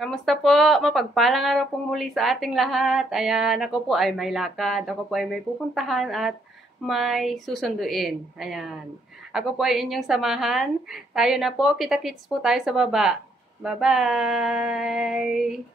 Kamusta po? Mapagpalang araw pong muli sa ating lahat. Ayan, ako po ay may lakad. Ako po ay may pupuntahan at may susunduin. Ayan. Ako po ay inyong samahan. Tayo na po. Kita-kits po tayo sa baba. Bye-bye!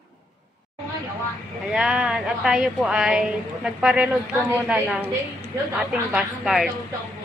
Ayan. At tayo po ay nagpa-reload po muna ng ating bus card.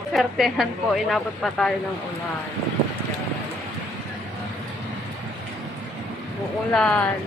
Swertehan po. Inabot pa tayo ng ulan. Uulan.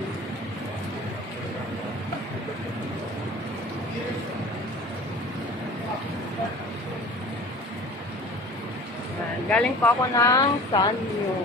Galing po ako ng Sanyo.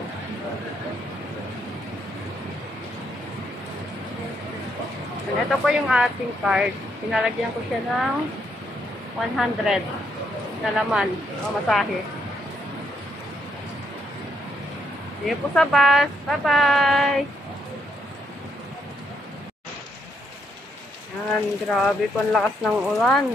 Ito po yung ating card. Pinalagyan ko siya ng 100 na laman o masahe. Sige po sa bus. Bye-bye! Yan, grabe po ang lakas ng ulan.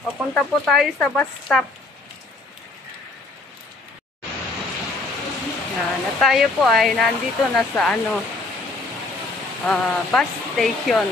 Papunta po tayo sa bus stop. Yan, at tayo po ay nandito na sa bus station.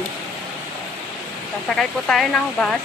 Sasakay po tayo ng bus.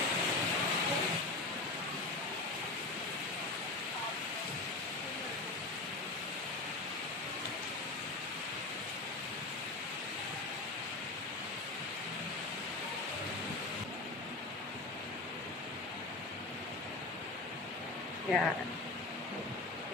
Yan.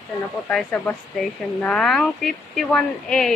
Ito na po tayo sa bus station ng 51A.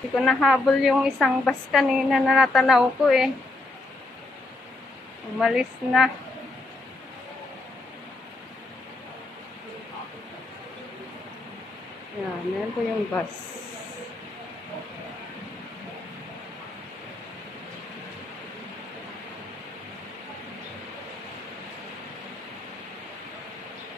Hindi ko nahabol yung isang bus kanina na natanaw ko eh. Umalis na. Yan po yung bus.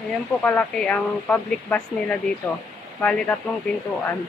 Ayan po kalaki ang public bus nila dito. Bali 3 pintuan.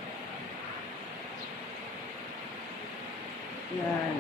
Yan.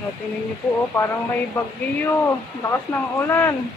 O, tingnan niyo po, parang may bagyo. Lakas ng ulan.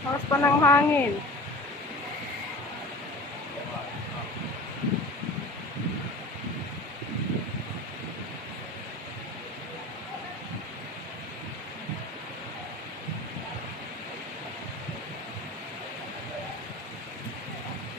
Lakas pa ng hangin.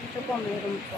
Ito po, mayroon po.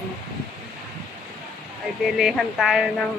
Ay, bilihan tayo ng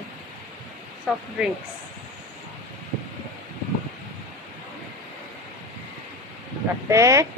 soft drinks. Kape.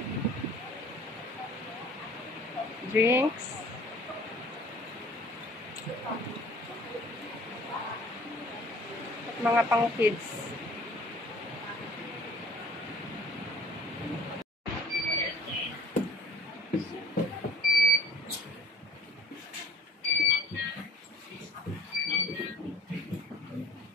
Drinks. At mga pang kids.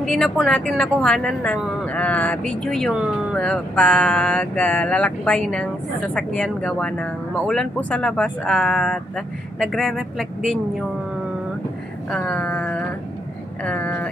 Hindi na po natin nakuhanan ng video yung paglalakbay ng sasakyan gawa ng maulan po sa labas at nagre-reflect din yung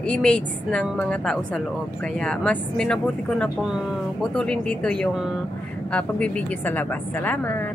image ng mga tao sa loob. Kaya mas minabuti ko na pong putulin dito yung pagbibideo sa labas. Salamat!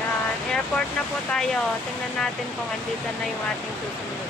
Yan, airport na po tayo. Tingnan natin kung andito na yung ating susunduin.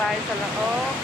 Tayo sa loob.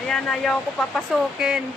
Ayan, ayaw ko papasukin.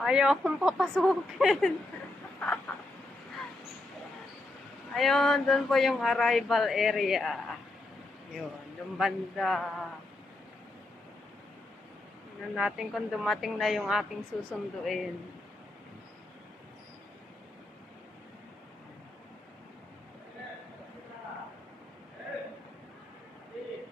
Ayaw akong papasukin. Ayun, doon po yung arrival area. Yun, yung banda. Tignan natin kung dumating na yung aking susunduin.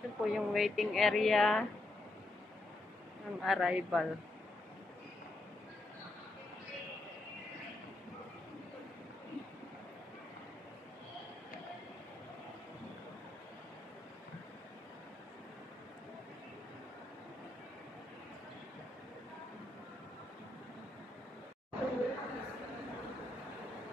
Ito po yung waiting area ng arrival.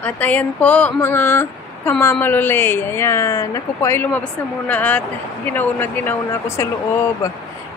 At ayan po mga kamamalulay. Ayan, ako po ay lumabas na muna at ginauna ako sa loob.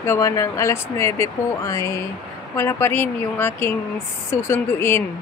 Gawa ng alas 9 po ay wala pa rin yung aking susunduin.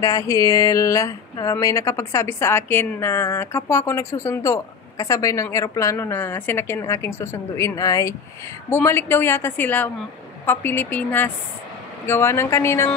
Dahil may nakapagsabi sa akin na kapwa ko nagsusundo kasabay ng eroplano na sinakyan ng aking susunduin ay bumalik daw yata sila pa Pilipinas. Gawa ng kaninang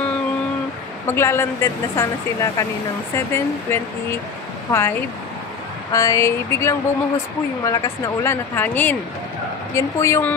maglalanded na sana sila kaninang 7:25 ay biglang bumuhos po yung malakas na ulan at hangin. Yan po yung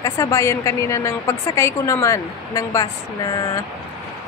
kasabayan kanina ng pagsakay ko naman ng bus na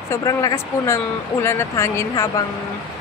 sobrang lakas po ng ulan at hangin habang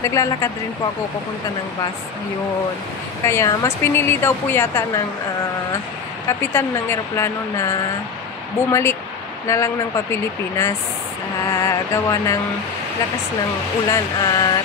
naglalakad rin po ako papunta ng bus. Ayun. Kaya mas pinili daw po yata ng kapitan ng eroplano na bumalik na lang ng pa-Pilipinas. Gawa ng lakas ng ulan at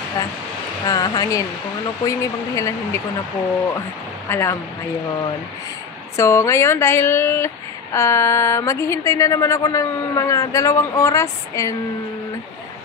hangin. Kung ano po yung ibang dahilan, hindi ko na po alam. Ayun. So, ngayon dahil maghihintay na naman ako ng mga 2 oras and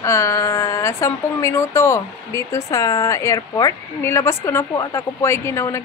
10 minuto dito sa airport. Nilabas ko na po at ako po ay ginaw na.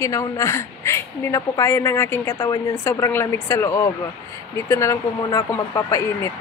Hindi na po kaya ng aking katawan yun. Sobrang lamig sa loob. Dito na lang po muna ako magpapainit.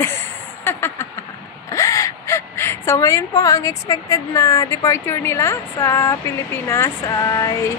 So, ngayon po, ang expected na departure nila sa Pilipinas ay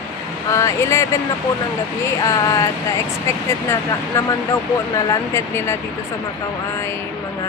11 na po ng gabi at expected na naman daw po na landed nila dito sa Macau ay mga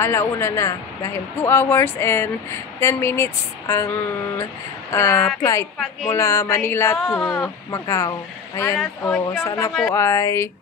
1:00 na dahil 2 hours and 10 minutes ang flight mula Manila to Macau. Ayan po, sana po ay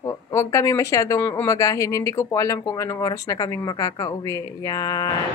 huwag kami masyadong umagahin. Hindi ko po alam kung anong oras na kaming makakauwi. Yan.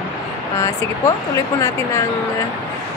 Sige po, tuloy po natin ang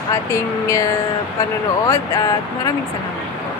ating panonood at maraming salamat po.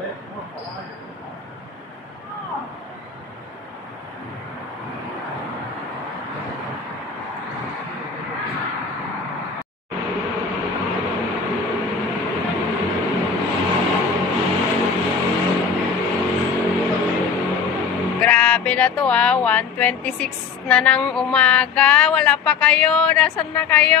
Grabe na to 1:26 na ng umaga. Wala pa kayo. Nasaan na kayo?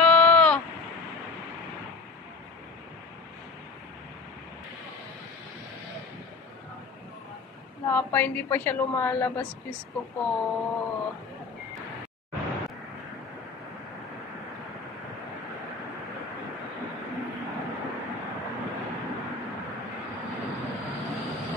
Wala pa, hindi pa siya lumalabas. Diyos ko po.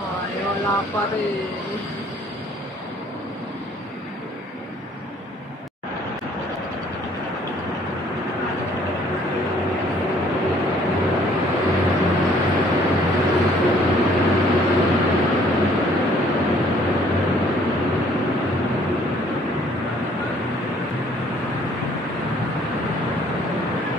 Ay, wala pa rin.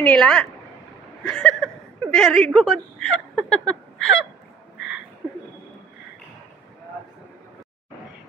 Maynila? Very good.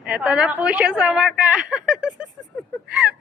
Eto na po siya sa wakas.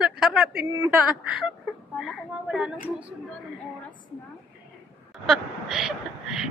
Nakarating na. Kala ko nga wala nang susundo ng oras na.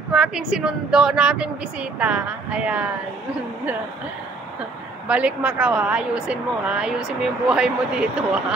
Yung aking sinundo na aking bisita. Ayan. Balik Macau ha. Ayusin mo ha. Ayusin mo yung buhay mo dito ha.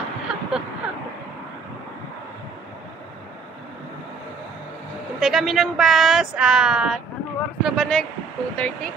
Hintay kami ng bus at anong oras na ba, Nek? 2:30?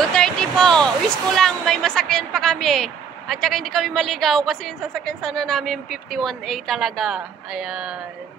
2:30 po. Wish ko lang may masakyan pa kami. At saka hindi kami maligaw kasi yung sasakyan sana namin 51A talaga. Ayan.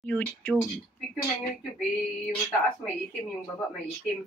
YouTube. Picture ng YouTube eh. Yung taas may itim, yung baba may itim.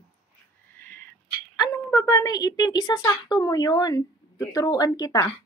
Anong baba may itim? Isasakto mo yun. Tuturuan kita.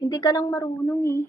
Hindi ka lang marunong eh.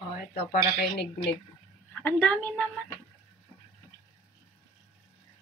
Oh, ito para kay Nignig. Ang dami naman.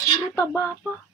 Puro taba pa.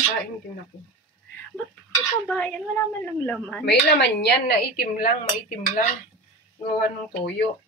Kain din ako. Ba't puro taba yan? Wala man lang laman. May laman yan na itim lang, maitim lang. Gawa ng toyo.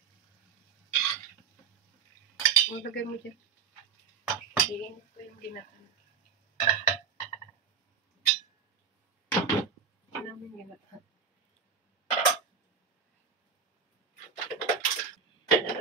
Lagay mo dyan. Iinit ko yung ginaan. Namin ginaan.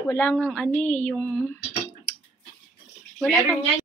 Wala ngang ano eh, yung... Wala Meron kang... yan.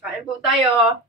Kain po tayo.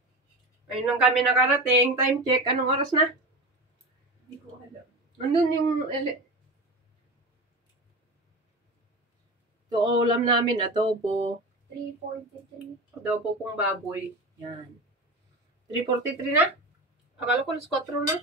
Ayun lang kami nakarating. Time check. Anong oras na? Hindi ko alam. Nandun yung... Ito, ulam namin. Adobo. 3:43. Adobo kong baboy. Yan. 3:43 na? Akala ko alas 4 na.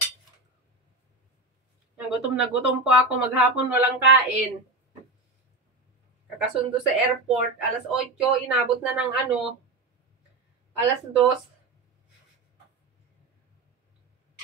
Gutom na gutom po ako. Maghapon walang kain. Kakasundo sa airport. Alas 8. Inabot na ng ano. Alas 2.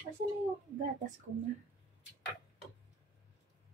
Asan na yung gatas ko na?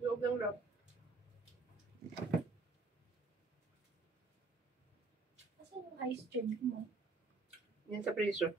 Loob ng rap. Asan yung ice cream mo? Yan sa freezer.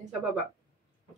Yan sa baba.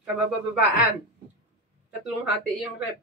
Kababa-babaan. Tatlong hati yung rep.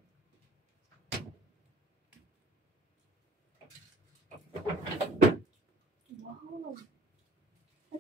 Wow.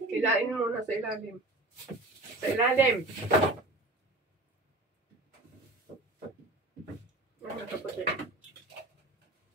Kilain mo muna sa ilalim. Sa ilalim. Ano tapos eh.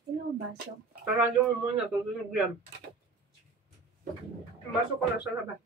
Ilang baso? Paradyo mo muna. Tutunog yan. Ang baso ko na sa labas.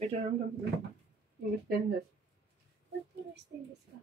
Ito naman. Yung stainless. Ba't puro stainless ka?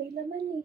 May laman eh.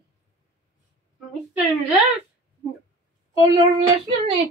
Ang stainless? Colorless yun eh.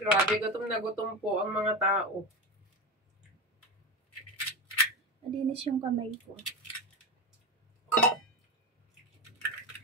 Grabe, gutom na gutom po ang mga tao. Malinis yung kamay ko.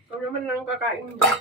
Kung naman lang kakain dyan.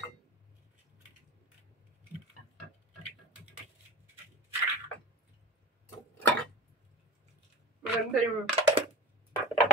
Maganda yung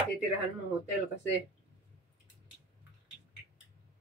titirahan mong hotel kasi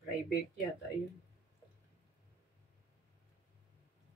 private yata yun.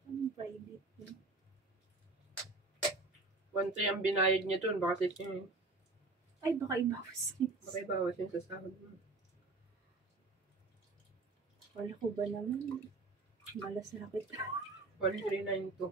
Anong private yun? 1,300 ang binayad niya dun. Baka yung Ay, baka ibawas niyo. makibawas yung sa sahod mo. Wala ko ba naman? Malasakit. 1,392.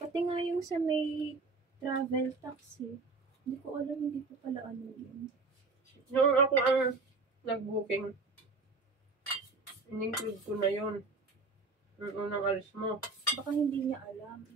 Pati nga yung sa may travel taxi. Hindi ko alam, hindi ko pala ano yun. Yung ako ang nag-booking, in-include ko na yun. Yung unang alis mo. Baka hindi niya alam.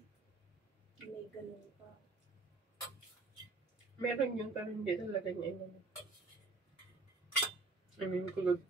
May ganun pa. Meron yun, pero hindi talaga niya inano. In-include.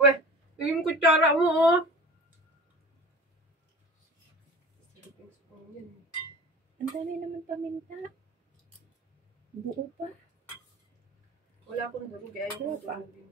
Weh, yung kutsara mo, oh. Ang dami naman paminta. Buo pa. Wala akong durog eh. Ayaw Wala kong pa. durog din.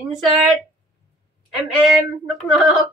Insert! Knock knock!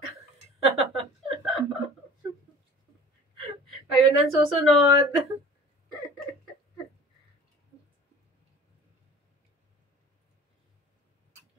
Kayo nang susunod.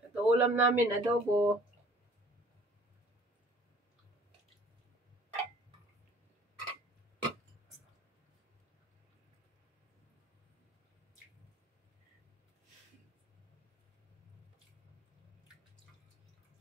Ito ulam namin, adobo.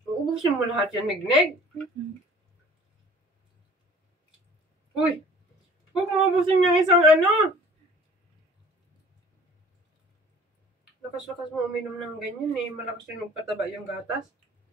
Uubusin mo lahat yan, Mignig. Uy! Huwag mo ubusin yung isang ano. Lakas-lakas mo uminom ng ganyan eh. Malakas yung magpataba yung gatas.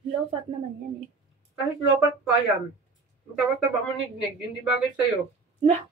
Low fat naman yan eh. Kahit lopat pa yan. Ang taba-taba mo, Mignig. Hindi bagay sa'yo. Na!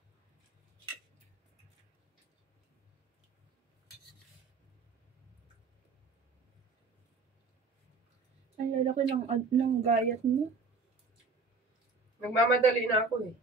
Ang lalaki ng gayat mo. Nagmamadali na ako eh.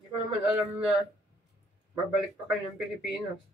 Hindi ko naman alam na babalik pa kayo ng Pilipinas.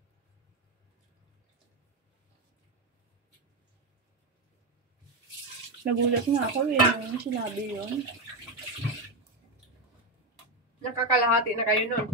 Nagulat nga ako eh nung sinabi yun. Nakakalahati na kayo nun.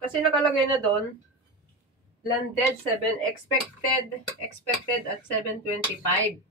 Kasi nakalagay na doon, landed 7, expected at 7:25.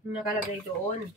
Nakalagay doon.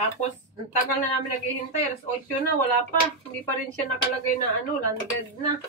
Tapos, ang tagal na namin naghihintay, alas 8 na, wala pa. Hindi pa rin siya nakalagay na landed na.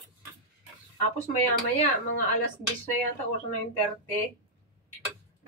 Tapos maya-maya, mga alas 10 na yata or 9:30,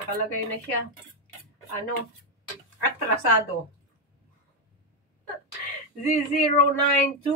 nakalagay na siya. Atrasado. Z092.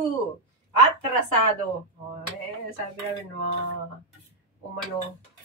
Atrasado. Sabi namin,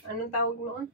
anong tawag noon?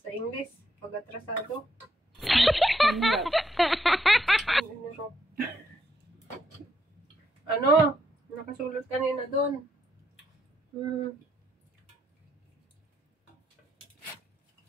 Sa English, pag atrasado. Nakasulat kanina doon.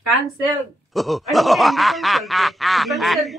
Cancelled. Ano na, hindi cancelled.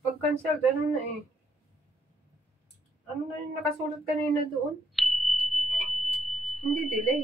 Pag cancelled, ano na eh. Ano na yung nakasulat kanina doon? Hindi delay.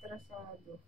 Atrasado.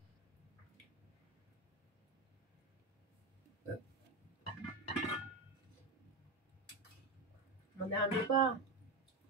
Madami pa.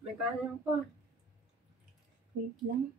May kanin pa. Wait lang.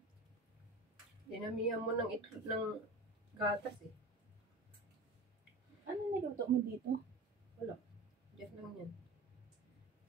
Dinamihan mo ng itlog ng gatas eh. Ano niluto mo dito? Wala. Diyan lang yan.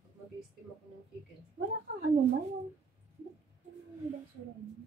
Pag mag-i-steam ako ng chicken. Wala kang ano ba yung... Ba't ano yung basura mo?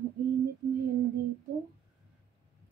Ang init ngayon dito.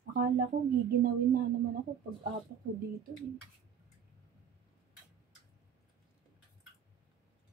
Akala ko giginawin na naman ako pag-apa ko dito eh.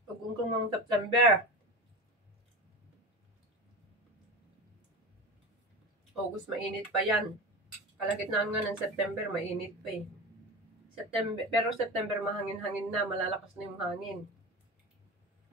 Pag-ungkong ng September. August, mainit pa yan. Kalagitnaan nga ng September, mainit pa eh. Pero September, mahangin-hangin na. Malalakas na yung hangin.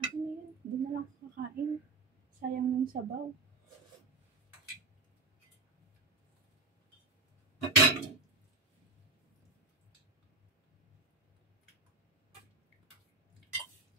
Ano na yan? Doon na lang kakain. Sayang ng sabaw.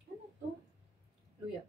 Ano to? Luya.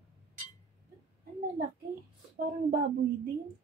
Ang lalaki. Parang baboy din.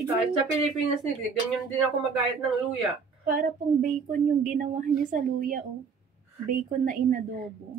Kahit sa Pilipinas, ganyan din ako magayat ng luya. Para pong bacon yung ginawa niya sa luya, oh. Bacon na inadobo.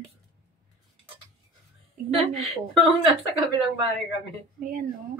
Tignan niyo po. Nung nasa kabilang bahay kami, Ayan, oh.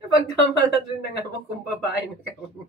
napagkamalat rin na nga mo kung babae na kami.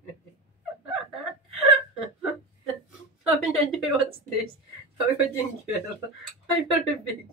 Sabi niya, Joy, what's this? Sabi ko, Ginger. Ay, very big.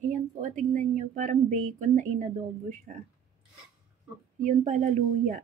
Ayan po, tignan niyo. Parang bacon na inadobo siya. Yun pala luya.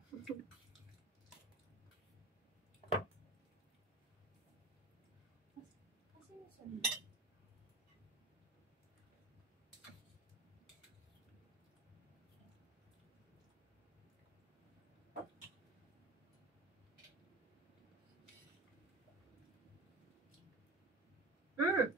Hmm.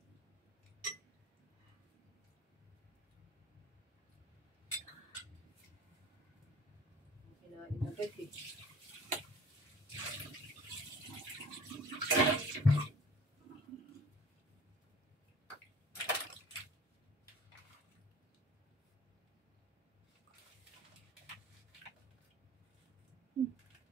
Kinain na agad eh.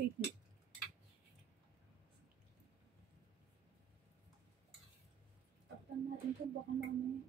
Wait. Takpan natin ito, baka mamaya.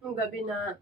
Ang gabi na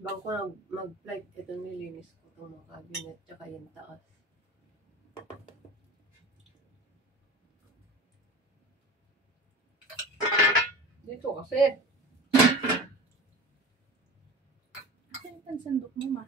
bago mag-flight, ito nilinis ko itong mga cabinet tsaka yung taas. Dito kasi. Saan yung pansandok mo, ma?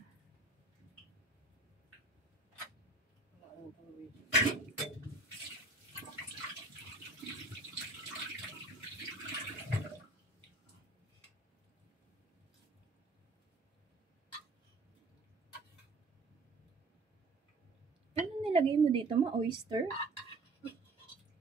Ano nilagay mo dito, ma? Oyster?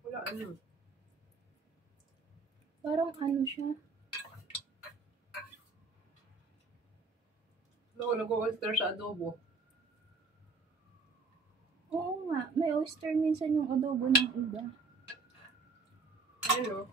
Wala ano. Parang ano siya? Nag-oyster sa adobo. Oo nga, may oyster minsan yung adobo ng iba. Ayun o.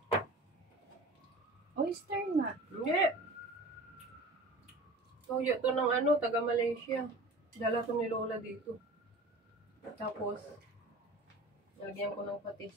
Oyster nga. Hindi. Toyo to ng ano, taga Malaysia. Dala ko ni Lola dito. Tapos, lagyan ko ng patis.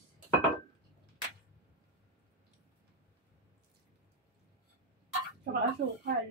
Tsaka asukal.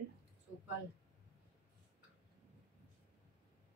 Supal.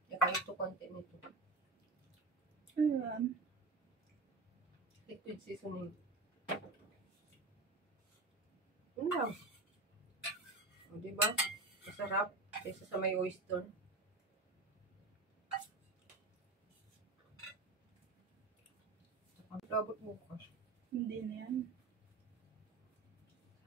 Saka ito konti nito. Ayan. Liquid seasoning. Yun lang. O, diba? Masarap. Kaysa sa may oyster. Ang labot bukas. Hindi na yan.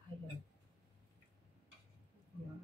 Ayan. Ayan.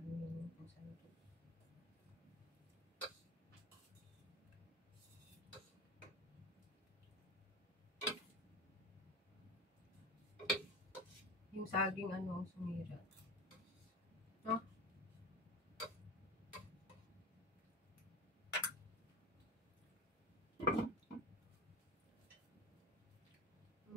Yung saging ano ang sumira. No?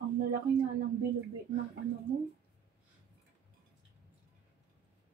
Ang lalaki nga ng bilog ng ano mo.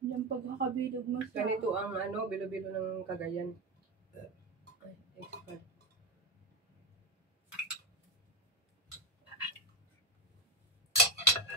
Yung pagkakabilog mo sa... Ganito ang ano, bilo-bilo ng Cagayan. Ay, expert.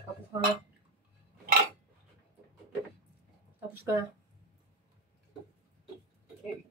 Tapos ka na. Tapos ka na. Eh,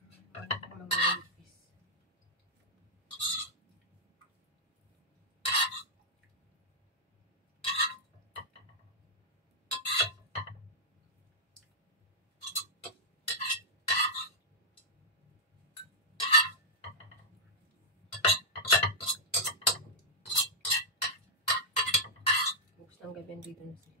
ang gabi dito na sila.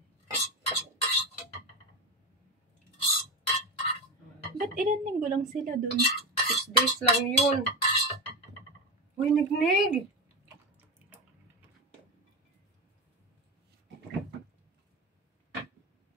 Ba't ilan linggo lang sila dun? 6 days lang yun. Uy, nignig!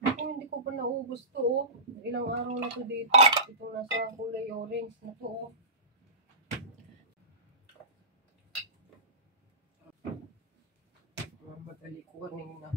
Ako, hindi ko pa naubos to, oh. Ilang araw na to dito. Itong nasa kulay orange na to, oh. Madali ko kanina.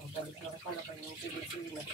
Ang balik lang pala kayong Pilipinas.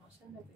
Asan na ba?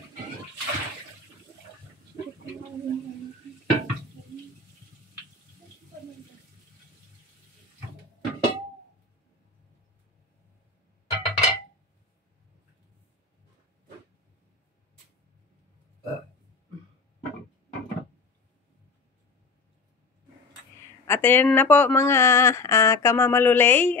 At ayan na po mga kamamalulay,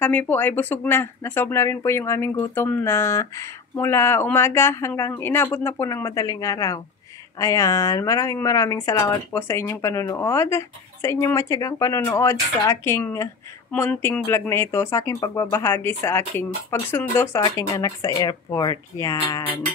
kami po ay busog na. Nasob na rin po yung aming gutom na mula umaga hanggang inabot na po ng madaling araw. Ayan, maraming salamat po sa inyong panonood, sa inyong matyagang panonood sa aking munting vlog na ito, sa aking pagbabahagi sa aking pagsundo sa aking anak sa airport. Yan.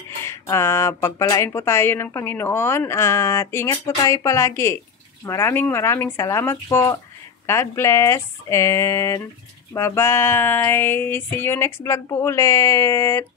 Pagpalain po tayo ng Panginoon at ingat po tayo palagi. Maraming salamat po. God bless and bye-bye. See you next vlog po ulit.